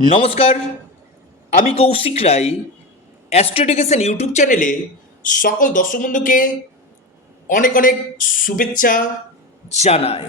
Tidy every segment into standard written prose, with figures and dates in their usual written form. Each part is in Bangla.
নমস্কার, আমি কৌশিক রায়। অ্যাস্ট্রো এডুকেশন ইউটিউব চ্যানেলে সকল দর্শক বন্ধুকে অনেক অনেক শুভেচ্ছা জানাই।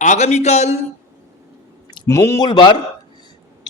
আগামীকাল মঙ্গলবার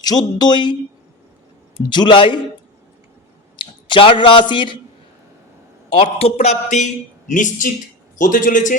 14ই জুলাই 4 রাশির অর্থপ্রাপ্তি নিশ্চিত হতে চলেছে।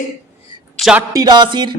4টি রাশির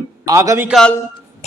আগামীকাল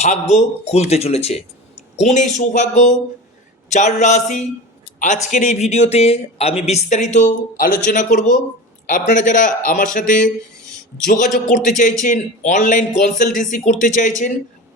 ভাগ্য খুলতে চলেছে। কোন এই সৌভাগ্য 4 রাশি, আজকের এই ভিডিওতে আমি বিস্তারিত আলোচনা করব। আপনারা যারা আমার সাথে যোগাযোগ করতে চাইছেন, অনলাইন কনসালটেন্সি করতে চাইছেন,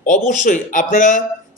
অবশ্যই আপনারা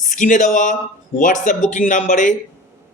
স্ক্রিনে দেওয়া হোয়াটসঅ্যাপ বুকিং নাম্বারে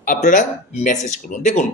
আপনারা মেসেজ করুন। দেখুন,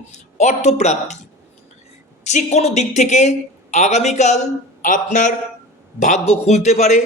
অর্থপ্রাপ্তি যে কোনো দিক থেকে আগামীকাল আপনার ভাগ্য খুলতে পারে।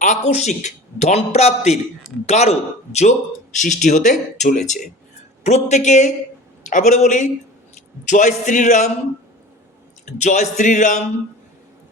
আকস্মিক ধনপ্রাপ্তির গাঢ় যোগ সৃষ্টি হতে চলেছে। প্রত্যেকে আবারও বলি, জয় শ্রীরাম, জয় শ্রীরাম,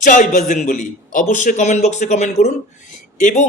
জয় বজরংবলী। অবশ্যই কমেন্ট বক্সে কমেন্ট করুন। এবং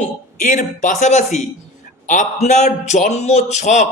এর পাশাপাশি আপনার জন্ম ছক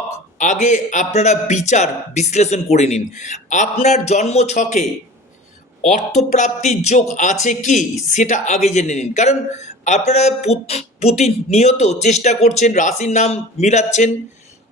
আগে আপনারা বিচার বিশ্লেষণ করে নিন। আপনার জন্ম ছকে অর্থপ্রাপ্তির যোগ আছে কি সেটা আগে জেনে নিন। কারণ আপনারা প্রতিনিয়ত চেষ্টা করছেন, রাশির নাম মিলাচ্ছেন,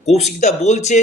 কৌশিকদা বলছে।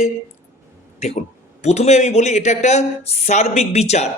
দেখুন, প্রথমে আমি বলি, এটা একটা সার্বিক বিচার।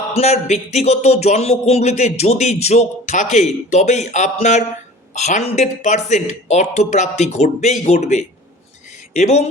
আপনার ব্যক্তিগত জন্মকুণ্ডলিতে যদি যোগ থাকে তবেই আপনার 100% অর্থপ্রাপ্তি ঘটবেই ঘটবে। এবং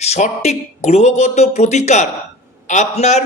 সঠিক গ্রহগত প্রতিকার আপনার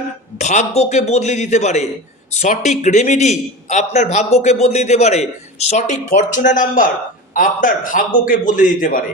ভাগ্যকে বদলে দিতে পারে। সঠিক রেমেডি আপনার ভাগ্যকে বদলে দিতে পারে। সঠিক ফরচুনা নাম্বার আপনার ভাগ্যকে বদলে দিতে পারে।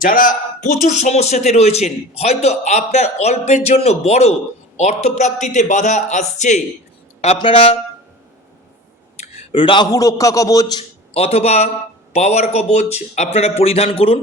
যারা প্রচুর সমস্যাতে রয়েছেন, হয়তো আপনার অল্পের জন্য বড় অর্থপ্রাপ্তিতে বাধা আসছে, আপনারা রাহু রক্ষা কবচ অথবা পাওয়ার কবচ আপনারা পরিধান করুন।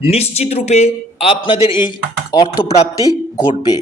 নিশ্চিত রূপে আপনাদের এই অর্থপ্রাপ্তি ঘটবে।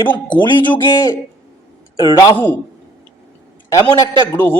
এবং কলিযুগে রাহু এমন একটা গ্রহ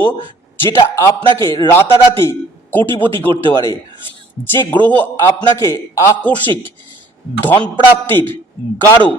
যেটা আপনাকে রাতারাতি কোটিপতি করতে পারে। যে গ্রহ আপনাকে আকস্মিক ধনপ্রাপ্তির গাঢ়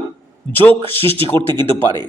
যোগ সৃষ্টি করতে কিন্তু পারে।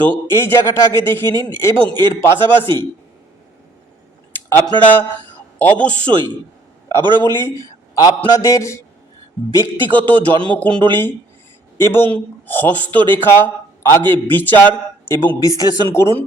তো এই জায়গাটা আগে দেখে নিন। এবং এর পাশাপাশি আপনারা অবশ্যই আবারও বলি, আপনাদের ব্যক্তিগত জন্মকুণ্ডলী এবং হস্তরেখা আগে বিচার এবং বিশ্লেষণ করুন।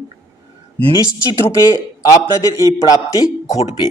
নিশ্চিত রূপে আপনাদের এই প্রাপ্তি ঘটবে।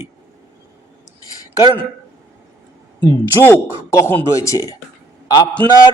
কারণ যোগ কখন রয়েছে, আপনার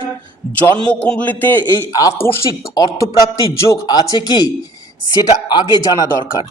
জন্মকুণ্ডলিতে এই আকস্মিক অর্থপ্রাপ্তির যোগ আছে কি সেটা আগে জানা দরকার।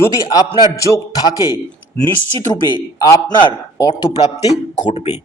যদি আপনার যোগ থাকে, নিশ্চিত রূপে আপনার অর্থপ্রাপ্তি ঘটবে।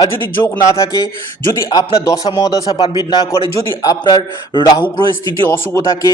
আর যদি যোগ না থাকে, যদি আপনার দশা মহাদশা পারমিট না করে, যদি আপনার রাহু গ্রহের স্থিতি অশুভ থাকে,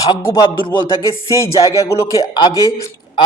ভাগ্যভাব দুর্বল থাকে, সেই জায়গাগুলোকে আগে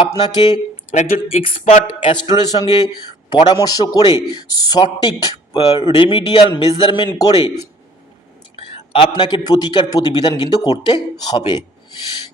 আপনাকে একজন এক্সপার্ট অ্যাস্ট্রোলজির সঙ্গে পরামর্শ করে সঠিক রেমিডিয়াল মেজারমেন্ট করে আপনাকে প্রতিকার প্রতিবিধান কিন্তু করতে হবে।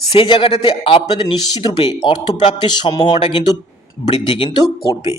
সেই জায়গাটাতে আপনাদের নিশ্চিতরূপে অর্থপ্রাপ্তির সম্ভাবনাটা কিন্তু বৃদ্ধি কিন্তু করবে।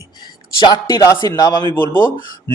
4টি রাশির নাম আমি বলবো।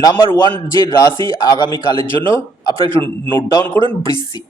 নাম্বার 1 যে রাশি আগামীকালের জন্য আপনারা একটু নোট ডাউন করুন, বৃশ্চিক।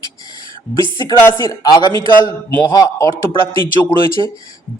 বৃশ্চিক রাশির আগামীকাল মহা অর্থপ্রাপ্তির যোগ রয়েছে।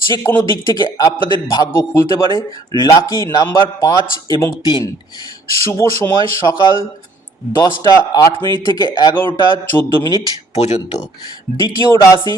যে কোনো দিক থেকে আপনাদের ভাগ্য খুলতে পারে। লাকি নাম্বার 5 এবং 3। শুভ সময় সকাল 10টা 8 মিনিট থেকে 11টা 14 মিনিট পর্যন্ত। দ্বিতীয় রাশি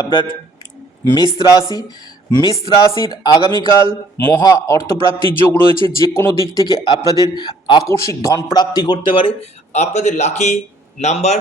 আপনার মেষ রাশি। মেষ রাশির আগামীকাল মহা অর্থপ্রাপ্তির যোগ রয়েছে। যে কোনো দিক থেকে আপনাদের আকস্মিক ধনপ্রাপ্তি করতে পারে। আপনাদের লাকি নাম্বার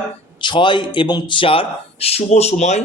6 এবং 4। শুভ সময়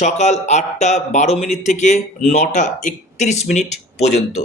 সকাল 8টা 12 মিনিট থেকে 9টা 31 মিনিট পর্যন্ত।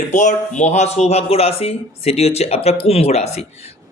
এরপর মহা সৌভাগ্য রাশি, সেটি হচ্ছে আপনার কুম্ভ রাশি।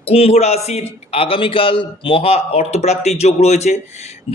কুম্ভ রাশির আগামীকাল মহা অর্থপ্রাপ্তির যোগ রয়েছে।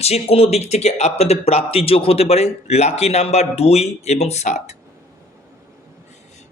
যে কোনো দিক থেকে আপনাদের প্রাপ্তির যোগ হতে পারে। লাকি নাম্বার 2 এবং 7।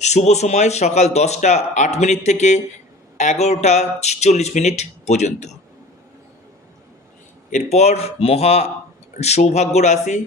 শুভ সময় সকাল 10টা 8 মিনিট থেকে 11টা 46 মিনিট পর্যন্ত। এরপর মহা সৌভাগ্য রাশি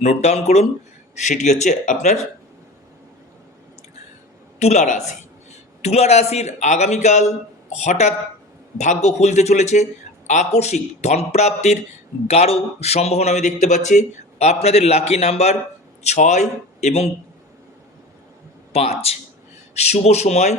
নোট ডাউন করুন, সেটি হচ্ছে আপনার তুলা রাশি। তুলা রাশির আগামীকাল হঠাৎ ভাগ্য খুলতে চলেছে, আকস্মিক ধনপ্রাপ্তির গাঢ় সম্ভাবনা আমি দেখতে পাচ্ছি। আপনাদের লাকি নাম্বার 6 এবং 5। শুভ সময়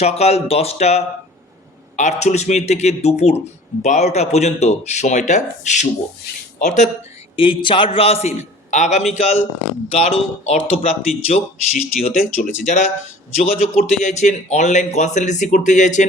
সকাল 10:48 থেকে দুপুর 12টা পর্যন্ত সময়টা শুভ। অর্থাৎ এই 4 রাশির আগামীকাল গাঢ় অর্থপ্রাপ্তির যোগ সৃষ্টি হতে চলেছে। যারা যোগাযোগ করতে চাইছেন, অনলাইন কনসালটেন্সি করতে চাইছেন,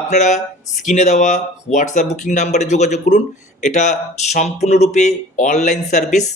আপনারা স্ক্রিনে দেওয়া হোয়াটসঅ্যাপ বুকিং নাম্বারে যোগাযোগ করুন। এটা সম্পূর্ণরূপে অনলাইন সার্ভিস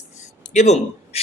এবং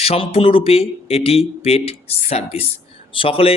সম্পূর্ণরূপে এটি পেড সার্ভিস। সকলে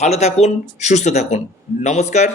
ভালো থাকুন, সুস্থ থাকুন। নমস্কার,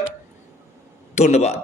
ধন্যবাদ।